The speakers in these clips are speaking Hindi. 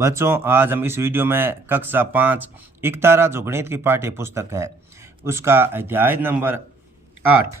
बच्चों, आज हम इस वीडियो में कक्षा 5 एकतारा जो गणित की पाठ्य पुस्तक है उसका अध्याय नंबर 8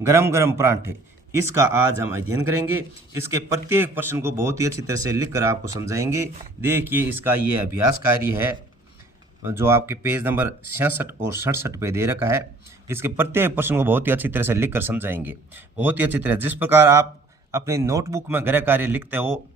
गरम गरम परांठे, इसका आज हम अध्ययन करेंगे। इसके प्रत्येक प्रश्न को बहुत ही अच्छी तरह से लिखकर आपको समझाएंगे। देखिए, इसका ये अभ्यास कार्य है जो आपके पेज नंबर 66 और 67 पे दे रखा है। इसके प्रत्येक प्रश्न को बहुत ही अच्छी तरह से लिखकर समझाएंगे, बहुत ही अच्छी तरह। जिस प्रकार आप अपनी नोटबुक में गृह कार्य लिखते हो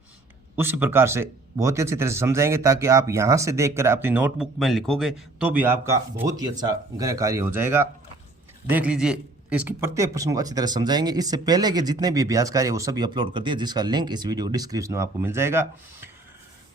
उसी प्रकार से बहुत ही अच्छी तरह से समझाएंगे, ताकि आप यहाँ से देखकर अपनी नोटबुक में लिखोगे तो भी आपका बहुत ही अच्छा गृह कार्य हो जाएगा। देख लीजिए, इसके प्रत्येक प्रश्न को अच्छी तरह समझाएंगे। इससे पहले के जितने भी अभ्यास कार्य वो सभी अपलोड कर दिए, जिसका लिंक इस वीडियो डिस्क्रिप्शन में आपको मिल जाएगा।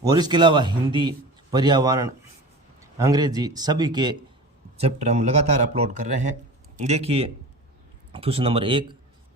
और इसके अलावा हिंदी, पर्यावरण, अंग्रेजी सभी के चैप्टर हम लगातार अपलोड कर रहे हैं। देखिए, क्वेश्चन नंबर 1,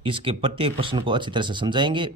इसके प्रत्येक प्रश्न को अच्छी तरह से समझाएंगे।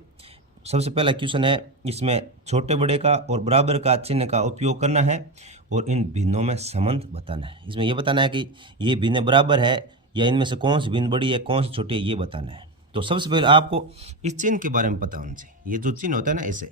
सबसे पहला क्वेश्चन है, इसमें छोटे बड़े का और बराबर का चिन्ह का उपयोग करना है और इन भिन्नों में संबंध बताना है। इसमें यह बताना है कि ये भिन्न बराबर है या इनमें से कौन सी भिन्न बड़ी है, कौन सी छोटी है, ये बताना है। तो सबसे पहले आपको इस चिन्ह के बारे में पता होना चाहिए। ये जो चिन्ह होता है ना, ऐसे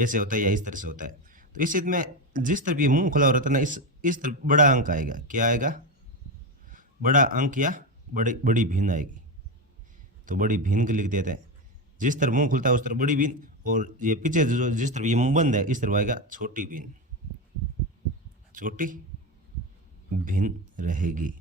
ऐसे होता है या इस तरह से होता है। तो इस चिन्ह में जिस तरफ ये मुंह खुला हो रहता है ना, इस तरफ बड़ा अंक आएगा। क्या आएगा? बड़ा अंक या बड़ी भिन्न आएगी। तो बड़ी भिन्न लिख देते हैं। जिस तरफ मुंह खुलता है उस तरफ बड़ी भिन्न, और ये पीछे जो जिस तरफ ये मुंह बंद है इस तरफ आएगा छोटी भिन्न। छोटी भिन्न रहेगी।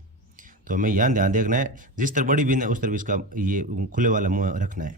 तो हमें यहाँ ध्यान देखना है, जिस तरफ बड़ी भिन्न है उस तरफ इसका ये खुले वाला मुंह रखना है।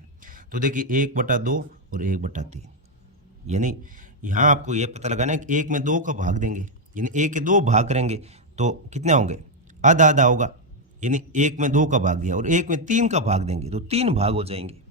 तो देखिए, 1/2 और 1/3, यानी यहाँ आपको ये पता लगाना है कि 1 में 2 का भाग देंगे, यानी 1 के 2 भाग करेंगे तो कितने होंगे? आधा आधा होगा। यानी 1 में 2 का भाग दिया और 1 में 3 का भाग देंगे तो 3 भाग हो जाएंगे।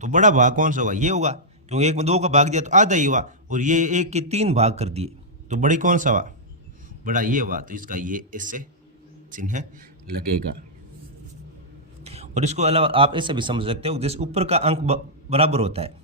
तो बड़ा भाग कौन सा होगा? ये होगा, क्योंकि 1 में 2 का भाग दिया तो आधा ही हुआ, और ये 1 के 3 भाग कर दिए तो बड़ी कौन सा हुआ? बड़ा ये हुआ। तो इसका ये इससे चिन्ह लगेगा। और इसको अलावा आप ऐसे भी समझ सकते हो, जैसे ऊपर का अंक बराबर होता है,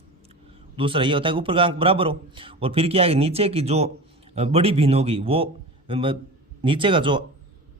दूसरा ये होता है कि ऊपर का अंक बराबर हो और फिर क्या है, नीचे की जो बड़ी भिन्न होगी वो नीचे का जो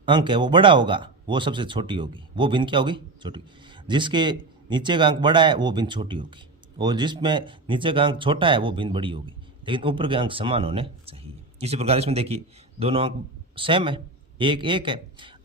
अंक है वो बड़ा होगा, वो सबसे छोटी होगी। वो भिन्न क्या होगी? छोटी। जिसके नीचे का अंक बड़ा है वो भिन्न छोटी होगी, और जिसमें नीचे का अंक छोटा है वो भिन्न बड़ी होगी, लेकिन ऊपर के अंक समान होने चाहिए। इसी प्रकार इसमें देखिए, दोनों अंक सेम है, 1 1 है।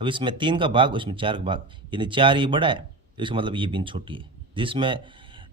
अब इसमें 3 का भाग, इसमें 4 का भाग, यानी 4 ये बड़ा है, तो इसका मतलब ये भिन्न छोटी है। जिसमें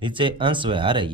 नीचे अंश व हर है,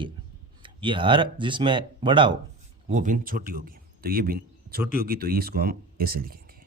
ये हर जिसमें बड़ा हो वो भिन्न छोटी होगी। तो ये भिन्न छोटी होगी, तो इसको हम ऐसे लिखेंगे,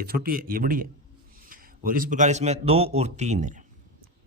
ये छोटी है, ये बड़ी है। और इस प्रकार इसमें 2 और 3 है,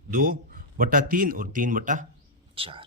2/3 और 3/4।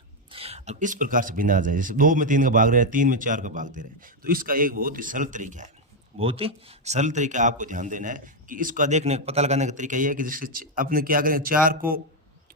अब इस प्रकार से भिन्न आ जाए, जैसे 2 में 3 का भाग रहे हैं, 3 में 4 का भाग दे रहे हैं। तो इसका एक बहुत ही सरल तरीका है, बहुत ही सरल तरीका आपको ध्यान देना है कि इसका देखने पता लगाने का तरीका ये है कि जैसे अपने क्या करें, 4 को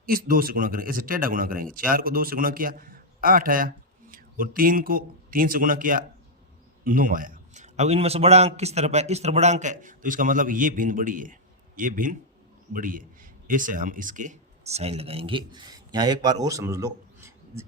इस 2 से गुणा करें, ऐसे टेढ़ा गुणा करेंगे। 4 को 2 से गुणा किया 8 आया, और 3 को 3 से गुणा किया 9 आया। अब इनमें से बड़ा अंक किस तरफ है? इस तरफ बड़ा अंक है, तो इसका मतलब ये भिन्न बड़ी है, ये भिन्न बड़ी है। ऐसे हम इसके साइन लगाएंगे। यहाँ एक बार और समझ लो,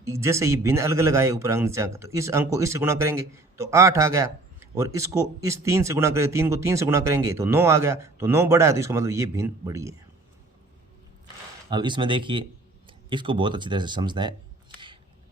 जैसे ये भिन्न अलग अलग आए ऊपर अंक नीचे अंक, तो इस अंक को इससे गुणा करेंगे तो 8 आ गया, और इसको इस 3 से गुणा करेंगे, 3 को 3 से गुणा करेंगे तो 9 आ गया। तो 9 बड़ा है, तो इसका मतलब ये भिन्न बड़ी है। अब इसमें देखिए, इसको बहुत अच्छी तरह से समझना है।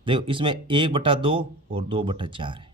देखो, इसमें 1/2 और 2/4 है।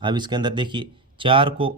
अब इसके अंदर देखिए, 4 को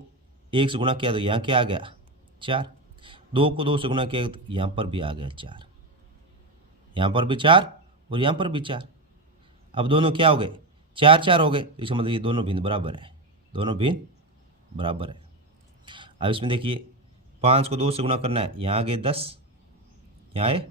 1 से गुणा किया तो यहाँ क्या आ गया? 4। 2 को 2 से गुणा किया तो यहाँ पर भी आ गया 4, यहाँ पर भी 4 और यहाँ पर भी 4। अब दोनों क्या हो गए? 4 4 हो गए, तो इसका मतलब ये दोनों भिन्न बराबर है, दोनों भिन्न बराबर है। अब इसमें देखिए, 5 को 2 से गुणा करना है, यहाँ आ गए 10, यहाँ आए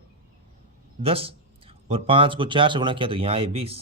10, और 5 को 4 से गुणा किया तो यहाँ आए 20।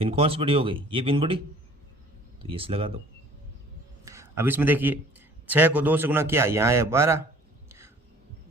भिन्न कौन सी बड़ी हो गई? ये भिन्न बड़ी, तो ये से लगा दो। अब इसमें देखिए, 6 को 2 से गुणा किया, यहाँ आया 12,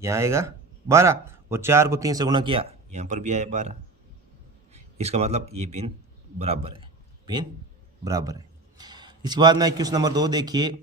यहाँ आएगा 12, और 4 को 3 से गुणा किया, यहाँ पर भी आया 12। इसका मतलब ये भिन्न बराबर है, भिन्न बराबर है। इसके बाद में क्वेश्चन नंबर 2 देखिए,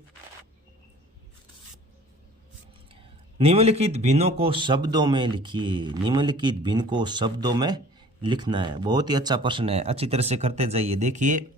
निम्नलिखित भिन्नों को शब्दों में लिखिए। निम्नलिखित भिन्न को शब्दों में लिखना है। बहुत ही अच्छा प्रश्न है, अच्छी तरह से करते जाइए। देखिए,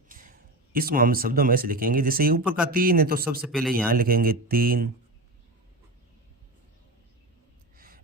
इसको हम शब्दों में ऐसे लिखेंगे, जैसे ये ऊपर का 3 है तो सबसे पहले यहाँ लिखेंगे 3,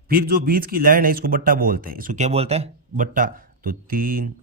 फिर जो बीच की लाइन है इसको बट्टा बोलते हैं। इसको क्या बोलते हैं? बट्टा। तो 3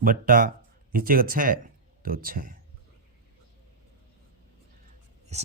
बट्टा, नीचे का 6 तो 6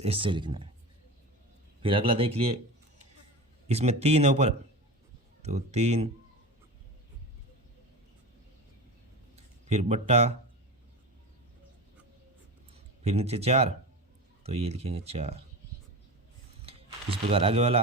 इससे लिखना है। फिर अगला देख लिए, इसमें 3 है ऊपर तो 3, फिर बट्टा, फिर नीचे 4 तो ये लिखेंगे 4। इस प्रकार आगे वाला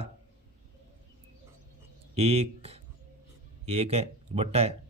1 है, बट्टा है,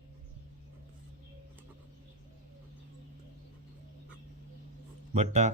बट्टा,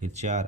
फिर 4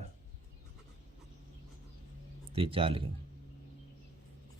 तो ये 4 लिखेंगे।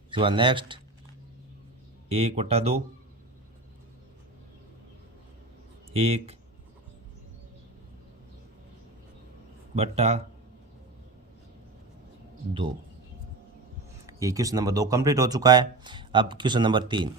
इसके बाद नेक्स्ट 1/2, 1 बट्टा 2। ये क्वेश्चन नंबर 2 कंप्लीट हो चुका है। अब क्वेश्चन नंबर 3,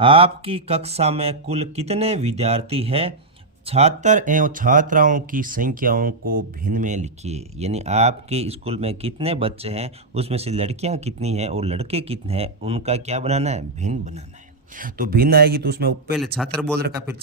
आपकी कक्षा में कुल कितने विद्यार्थी हैं? छात्र एवं छात्राओं की संख्याओं को भिन्न में लिखिए। यानी आपके स्कूल में कितने बच्चे हैं, उसमें से लड़कियां कितनी हैं और लड़के कितने हैं, उनका क्या बनाना है, भिन्न बनाना है। तो भिन्न आएगी तो उसमें पहले छात्र बोल रखा, फिर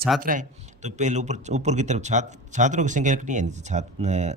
छात्र हैं तो पहले ऊपर की तरफ छात्रों की संख्या लिखनी है, नीचे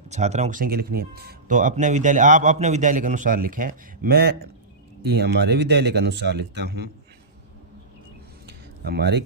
छात्राओं की संख्या लिखनी है। तो अपने विद्यालय, आप अपने विद्यालय के अनुसार लिखें, मैं ये हमारे विद्यालय के अनुसार लिखता हूँ। हमारी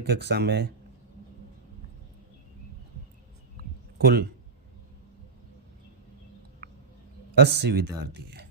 कक्षा में कुल 80 विद्यार्थी है।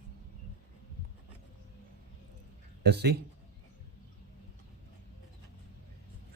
80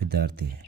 विद्यार्थी है।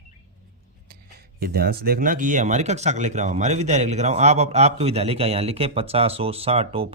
ये ध्यान से देखना कि ये हमारी कक्षा का लिख रहा हूँ, हमारे विद्यालय का लिख रहा हूँ। आप आपके विद्यालय का यहाँ लिखे, 50 हो, 60 हो,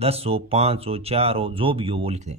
10 हो, 5 हो, 4 हो, जो भी हो वो लिख दें।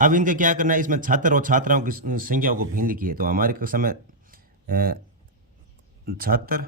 अब इनका क्या करना है, इसमें छात्र और छात्राओं की संख्या को भिन्न लिखिए। तो हमारी कक्षा में छात्र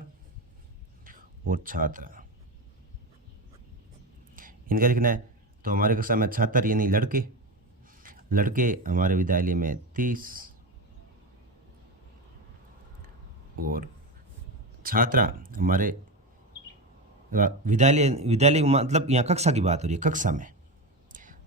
और छात्रा इनका लिखना है। तो हमारे कक्षा में छात्र यानी लड़के हमारे विद्यालय में 30 और छात्रा हमारे विद्यालय मतलब यहाँ कक्षा की बात हो रही है, कक्षा में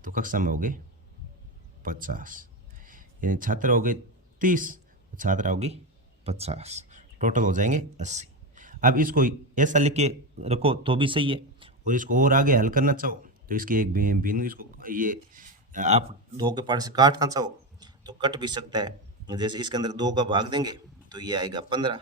तो कक्षा में हो गए 50, यानी छात्र हो गए 30, छात्रा होगी 50, टोटल हो जाएंगे 80। अब इसको ऐसा लिख के रखो तो भी सही है, और इसको और आगे हल करना चाहो तो इसकी एक भिन्न, इसको ये आप 2 के पार्ट से काटना चाहो तो कट भी सकता है। जैसे इसके अंदर 2 का भाग देंगे तो ये आएगा 15,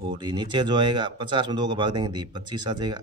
और ये नीचे जो आएगा 50 में 2 का भाग देंगे तो ये 25 आ जाएगा।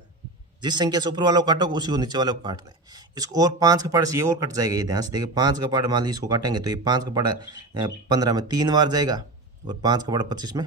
जिस संख्या से ऊपर वाला को काटोगे उसी को नीचे वाले को काटना है। इसको और 5 का पार्ट से ये और कट जाएगा, ये ध्यान से देखिए। 5 का पार्ट मान लीजिए इसको काटेंगे तो ये 5 का पार्ट 15 में 3 बार जाएगा, और 5 का पार्ट 25 में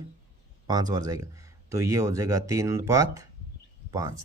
5 बार जाएगा। तो ये हो जाएगा 3:5,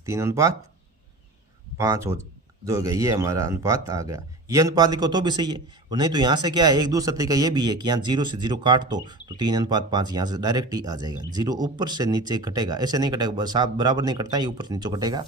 3:5 हो जो गया, ये हमारा अनुपात आ गया। ये अनुपात लिखो तो भी सही है, और नहीं तो यहाँ से क्या है, एक दूसरा तरीका ये भी है कि यहाँ 0 से 0 काट दो तो 3:5 यहाँ से डायरेक्ट ही आ जाएगा। 0 ऊपर से नीचे कटेगा, ऐसे नहीं कटेगा, बस आप बराबर नहीं कटता, ये ऊपर से नीचे कटेगा।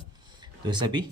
तो ऐसा भी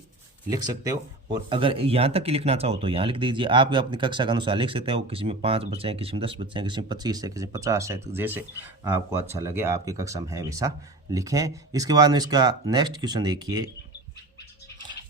लिख सकते हो। और अगर यहाँ तक ही लिखना चाहो तो यहाँ लिख दीजिए। आप अपनी कक्षा के अनुसार लिख सकते हो, किसी में 5 बच्चे हैं, किसी में 10 बच्चे हैं, किसी में 25 है, किसी में 50 है, तो जैसे आपको अच्छा लगे आपकी कक्षा में है वैसा लिखें। इसके बाद में इसका नेक्स्ट क्वेश्चन देखिए।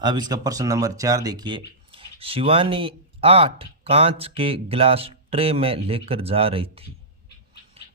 अब इसका प्रश्न नंबर 4 देखिए। शिवानी 8 कांच के गिलास ट्रे में लेकर जा रही थी,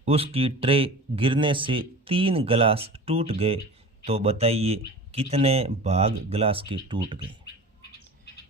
उसकी ट्रे गिरने से 3 गिलास टूट गए, तो बताइए कितने भाग गिलास के टूट गए।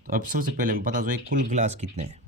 तो अब सबसे पहले हमें पता चले कुल गिलास कितने हैं।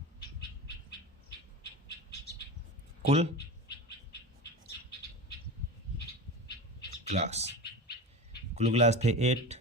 कुल गिलास थे 8,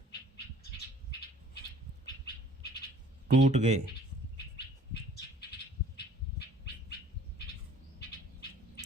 टूट गए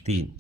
3,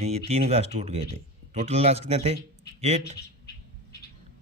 ये 3 गिलास टूट गए थे। टोटल गिलास कितने थे 8,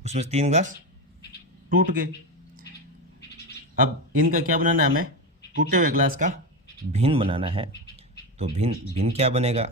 उसमें से 3 गिलास टूट गए। अब इनका क्या बनाना है, हमें टूटे हुए गिलास का भिन्न बनाना है। तो भिन्न क्या बनेगा,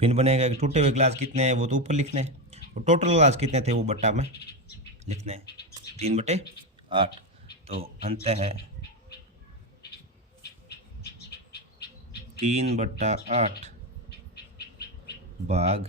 भिन्न बनेगा कि टूटे हुए गिलास कितने हैं वो तो ऊपर लिखने हैं, और टोटल गिलास कितने थे वो बट्टा में लिखने हैं, 3/8। तो अंत है 3/8 भाग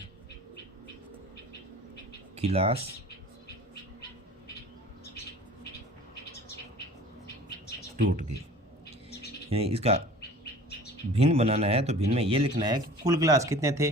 गिलास टूट गए। यानी इसका भिन्न बनाना है तो भिन्न में ये लिखना है कि कुल गिलास कितने थे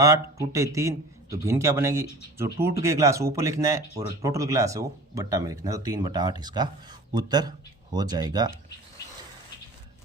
8, टूटे 3, तो भिन्न क्या बनेगी, जो टूट गए गिलास ऊपर लिखना है और टोटल गिलास है वो बट्टा में लिखना है, तो 3/8 इसका उत्तर हो जाएगा।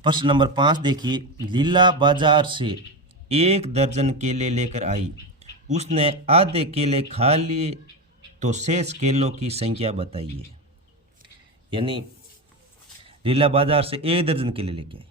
प्रश्न नंबर 5 देखिए, लीला बाजार से 1 दर्जन केले लेकर आई, उसने आधे केले खा लिए, तो शेष केलों की संख्या बताइए। यानी लीला बाजार से 1 दर्जन केले लेके आई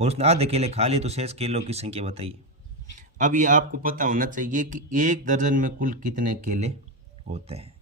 और उसने आधे केले खा लिए, तो शेष केलों की संख्या बताइए। अब ये आपको पता होना चाहिए कि 1 दर्जन में कुल कितने केले होते हैं।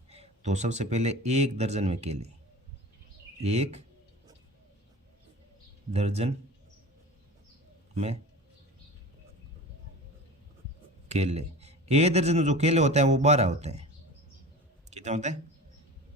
तो सबसे पहले 1 दर्जन में केले, 1 दर्जन में केले, 1 दर्जन में जो केले होते हैं वो 12 होते हैं। कितने होते हैं?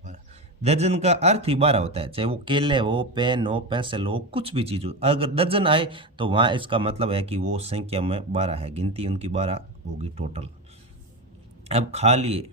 12। दर्जन का अर्थ ही 12 होता है, चाहे वो केले हो, पेन हो, पेंसिल हो, कुछ भी चीज़ हो, अगर दर्जन आए तो वहाँ इसका मतलब है कि वो संख्या में 12 है, गिनती उनकी 12 होगी टोटल। अब खा लिए,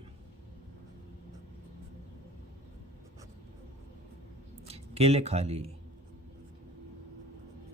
केले खा लिए,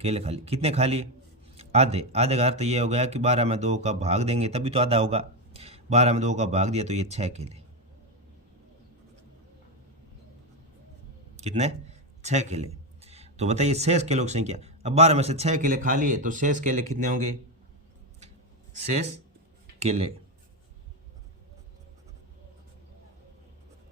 केले खा लिए, कितने खा लिए? आधे। आधे का अर्थ ये हो गया कि 12 में 2 का भाग देंगे तभी तो आधा होगा। 12 में 2 का भाग दिया तो ये 6 केले। कितने? 6 केले। तो बताइए शेष केलों की संख्या। अब 12 में से 6 केले खा लिए तो शेष केले कितने होंगे? शेष केले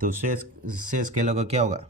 तो शेष केलों का क्या होगा?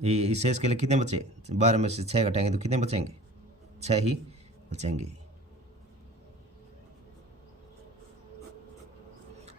ये शेष केले कितने बचे? 12 में से 6 घटाएंगे तो कितने बचेंगे? 6 ही बचेंगे।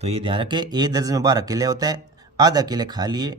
तो ये ध्यान रखें, 1 दर्जन में 12 केले होते हैं, आधा केले खा लिए,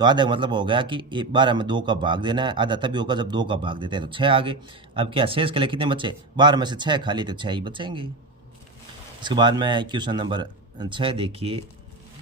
तो आधा मतलब हो गया कि 12 में 2 का भाग देना है, आधा तभी होगा जब 2 का भाग देते हैं, तो 6 आ गए। अब क्या शेष केले कितने बचे? 12 में से 6 खा लिए तो 6 ही बचेंगे। इसके बाद में क्वेश्चन नंबर 6 देखिए,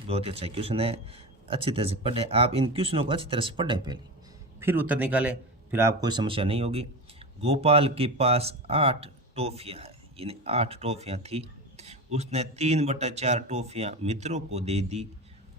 बहुत ही अच्छा क्वेश्चन है, अच्छी तरह से पढ़ें आप, इन क्वेश्चनों को अच्छी तरह से पढ़ें पहले, फिर उत्तर निकालें, फिर आप कोई समस्या नहीं होगी। गोपाल के पास 8 टॉफियाँ है, यानी 8 टॉफियाँ थी, उसने 3/4 टॉफियाँ मित्रों को दे दी।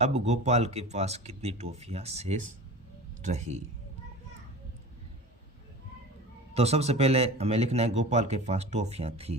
अब गोपाल के पास कितनी टॉफियाँ शेष रही? तो सबसे पहले हमें लिखना है गोपाल के पास टॉफियाँ थी।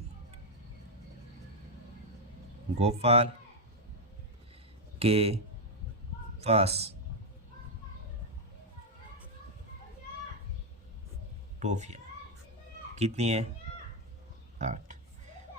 गोपाल के पास टॉफियाँ कितनी है? 8।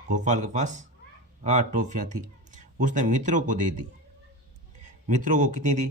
गोपाल के पास 8 टॉफियाँ थी, उसने मित्रों को दे दी। मित्रों को कितनी दी?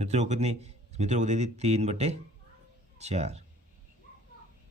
मित्रों को कितनी? मित्रों को दे दी 3/4,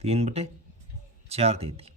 3/4 दे दी।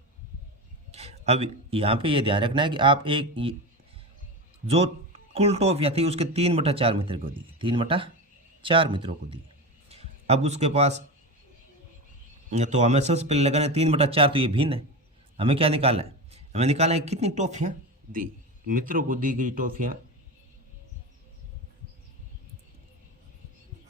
अब यहाँ पे ये ध्यान रखना है कि आप जो कुल टॉफियाँ थी उसके 3/4 मित्र को दी, 3/4 मित्रों को दी। अब उसके पास तो हमें सबसे पहले लगाना है 3/4, तो ये भिन्न है, हमें क्या निकालना है? हमें निकालना है कितनी टॉफियाँ दी। मित्रों को दी गई टॉफियाँ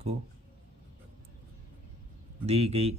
को दी गई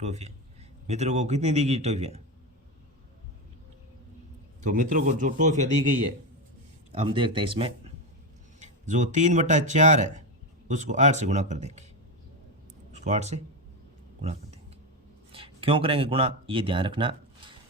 टॉफियाँ, मित्रों को कितनी दी गई टॉफियाँ? तो मित्रों को जो टॉफियाँ दी गई है, हम देखते हैं इसमें जो 3/4 है उसको 8 से गुणा कर देंगे, उसको 8 से गुणा कर देंगे। क्यों करेंगे गुणा? ये ध्यान रखना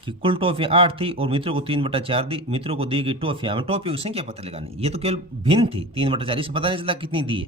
कि कुल टॉफियाँ 8 थी और मित्रों को 3/4 दी। मित्रों को दी गई टॉफियाँ, हमें टॉफियों की संख्या पता लगानी, ये तो केवल भिन्न थी 3/4, इसे पता नहीं चलता कितनी दी है।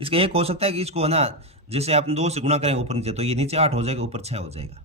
इसका एक हो सकता है कि इसको ना जैसे आप 2 से गुणा करेंगे ऊपर नीचे, तो ये नीचे 8 हो जाएगा, ऊपर 6 हो जाएगा।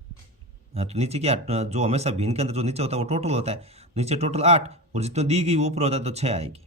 हाँ, तो नीचे क्या, जो हमेशा भिन्न के अंदर जो नीचे होता है वो टोटल होता है, नीचे टोटल 8 और जितना दी गई वो ऊपर होता है तो 6 आएगी।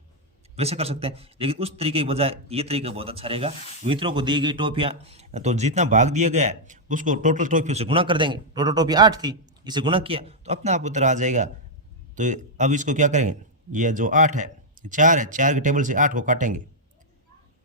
वैसे कर सकते हैं, लेकिन उस तरीके के बजाय ये तरीका बहुत अच्छा रहेगा। मित्रों को दी गई टॉफियाँ, तो जितना भाग दिया गया है उसको टोटल टॉफियों से गुणा कर देंगे। टोटल टॉफी 8 थी, इसे गुणा किया तो अपने आप उत्तर आ जाएगा। तो अब इसको क्या करेंगे, ये जो 8 है 4 है, 4 के टेबल से 8 को काटेंगे,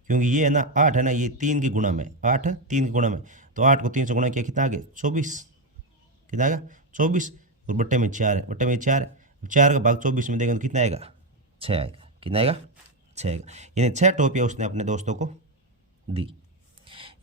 क्योंकि ये है ना 8 है ना, ये 3 की गुणा में, 8 है 3 की गुणा में, तो 8 को 3 से गुणा किया कितना आ गया? 24। कितना आएगा? 24। और बट्टे में 4 है, बट्टे में 4 है, 4 का भाग 24 में देंगे तो कितना आएगा? 6 आएगा। कितना आएगा? 6 आएगा। यानी 6 टॉफियाँ उसने अपने दोस्तों को दी।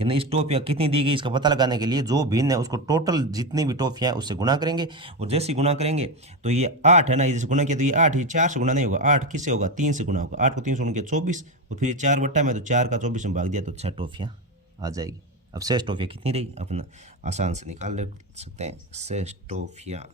यानी इस टॉफियाँ कितनी दी गई इसका पता लगाने के लिए जो भिन्न है उसको टोटल जितनी भी टॉफियाँ उससे गुणा करेंगे, और जैसे गुणा करेंगे तो ये 8 है ना, जैसे गुणा किया तो ये 8, ये 4 से गुणा नहीं होगा, 8 किससे होगा, 3 से गुणा होगा, 8 को 3 से गुणा किया 24, और फिर ये 4 बट्टा में तो 4 का 24 में भाग दिया तो 6 टॉफियाँ आ जाएगी। अब शेष टॉफियाँ कितनी रही अपना आसान से निकाल सकते हैं, शेष टॉफियाँ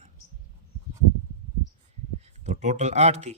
तो टोटल 8 थी,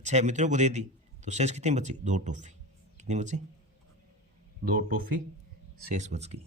6 मित्रों को दे दी तो शेष कितनी बची, 2 टॉफी, कितनी बची, 2 टॉफी शेष बच गई।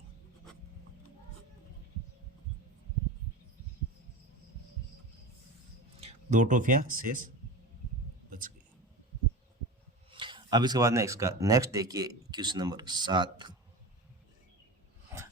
दो टॉफियाँ शेष बच गई। अब इसके बाद नेक्स्ट देखिए क्वेश्चन नंबर 7।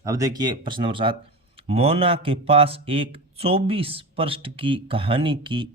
अब देखिए प्रश्न नंबर 7, मोना के पास एक 24 पृष्ठ की कहानी की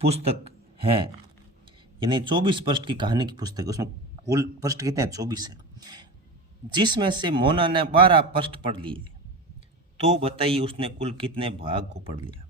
पुस्तक है, यानी 24 पृष्ठ की कहानी की पुस्तक, उसमें कुल पृष्ठ कितने हैं, 24 है, जिसमें से मोना ने 12 पृष्ठ पढ़ लिए, तो बताइए उसने कुल कितने भाग को पढ़ लिया।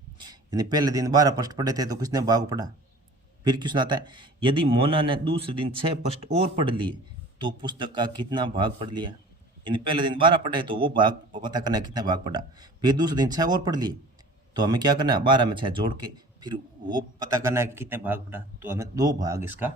यानी पहले दिन 12 पृष्ठ पढ़े थे तो किसने भाग पढ़ा। फिर क्वेश्चन आता है, यदि मोना ने दूसरे दिन 6 पृष्ठ और पढ़ लिए तो पुस्तक का कितना भाग पढ़ लिया। यानी पहले दिन 12 पढ़े तो वो भाग पता करना है कितना भाग पढ़ा, फिर दूसरे दिन 6 और पढ़ लिए तो हमें क्या करना है, 12 में 6 जोड़ के फिर वो पता करना है कि कितने भाग पढ़ा, तो हमें 2 भाग इसका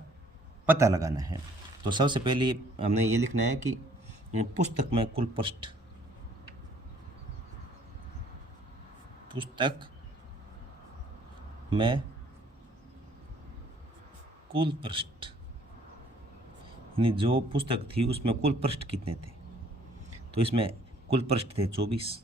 पता लगाना है। तो सबसे पहले हमने ये लिखना है कि पुस्तक में कुल पृष्ठ, पुस्तक में कुल पृष्ठ, यानी जो पुस्तक थी उसमें कुल पृष्ठ कितने थे, तो इसमें कुल पृष्ठ थे 24।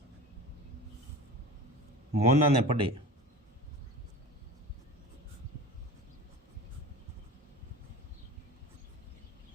मोना ने पढ़े,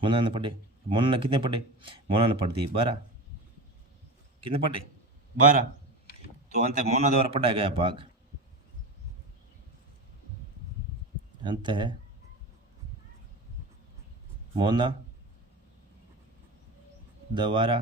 मोना ने कितने पढ़े, मोना ने पढ़ दिए 12, कितने पढ़े 12, तो अंत मोना द्वारा पढ़ाया गया भाग, अंत है मोना द्वारा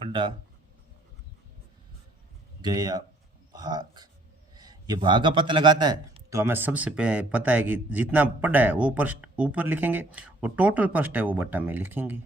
पढ़ा गया भाग। ये भाग का पता लगाता है तो हमें सबसे पता है कि जितना पढ़ा है वो पृष्ठ ऊपर लिखेंगे और टोटल पृष्ठ है वो बट्टा में लिखेंगे,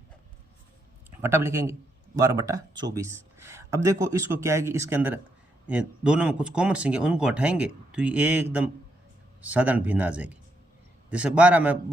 बट्टा में लिखेंगे 12/24। अब देखो इसको क्या है कि इसके अंदर ये दोनों में कुछ कॉमन संख्या उनको हटाएंगे तो ये एकदम साधारण भिन्न आ जाएगी। जैसे 12 में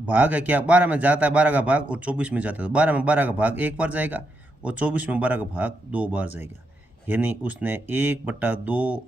भाग है क्या, 12 में जाता है 12 का भाग और 24 में जाता है, तो 12 में 12 का भाग एक बार जाएगा और 24 में 12 का भाग 2 बार जाएगा, यानी उसने 1/2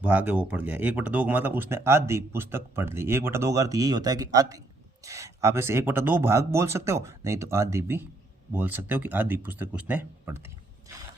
भाग है वो पढ़ लिया। 1/2 का मतलब उसने आधी पुस्तक पढ़ ली। 1/2 का अर्थ यही होता है कि आधी, आप ऐसे 1/2 भाग बोल सकते हो, नहीं तो आधी भी बोल सकते हो कि आधी पुस्तक उसने पढ़ दी।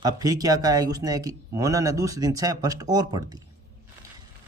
अब फिर क्या कहा है उसने कि मोना ने दूसरे दिन 6 पृष्ठ और पढ़ दी,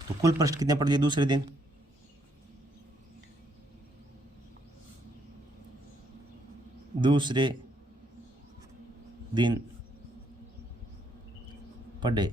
तो कुल पृष्ठ कितने पढ़ दिए दूसरे दिन, दूसरे दिन पढ़े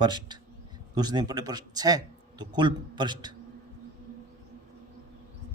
पृष्ठ, दूसरे दिन पढ़े पृष्ठ 6, तो कुल पृष्ठ,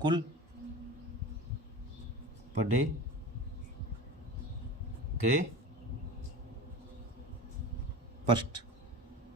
कुल पढ़े गए पृष्ठ,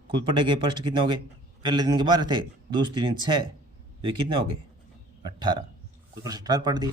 कुल पढ़े गए पृष्ठ कितने हो गए, पहले दिन के 12 थे, दूसरे दिन 6, तो ये कितने हो गए 18, कुल पृष्ठ 18 पढ़ दिए।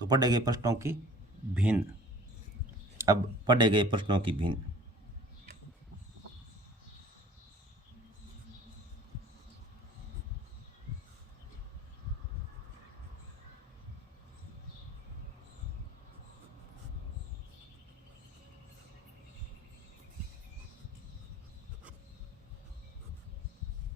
तो पढ़े गए पृष्ठों की भिन्न, अब पढ़े गए प्रश्नों की भिन्न,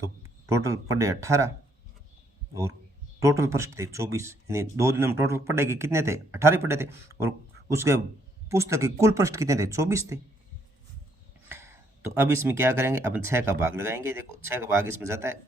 तो टोटल पढ़े 18 और टोटल पृष्ठ थे 24, यानी 2 दिन में टोटल पढ़े के कितने थे 18 पढ़े थे, और उसके पुस्तक के कुल पृष्ठ कितने थे 24 थे। तो अब इसमें क्या करेंगे, अपन 6 का भाग लगाएंगे। देखो 6 का भाग इसमें जाता है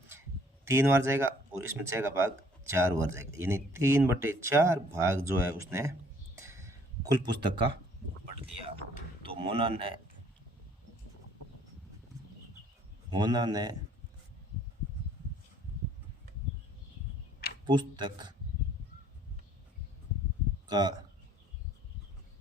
3 बार जाएगा और इसमें 6 का भाग 4 बार जाएगा, यानी 3/4 भाग जो है उसने कुल पुस्तक का पढ़ लिया। तो मोना ने पुस्तक का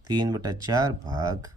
3/4 भाग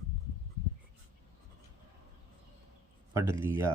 पढ़ लिया।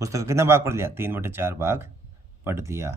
पुस्तक का कितना भाग पढ़ लिया, 3/4 भाग पढ़ लिया।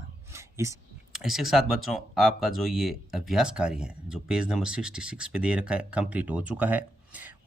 इसके साथ बच्चों आपका जो ये अभ्यास कार्य है जो पेज नंबर 66 पे दे रखा है कंप्लीट हो चुका है,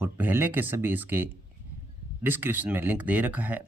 और पहले के सभी इसके डिस्क्रिप्शन में लिंक दे रखा है,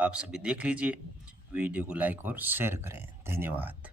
आप सभी देख लीजिए। वीडियो को लाइक और शेयर करें। धन्यवाद।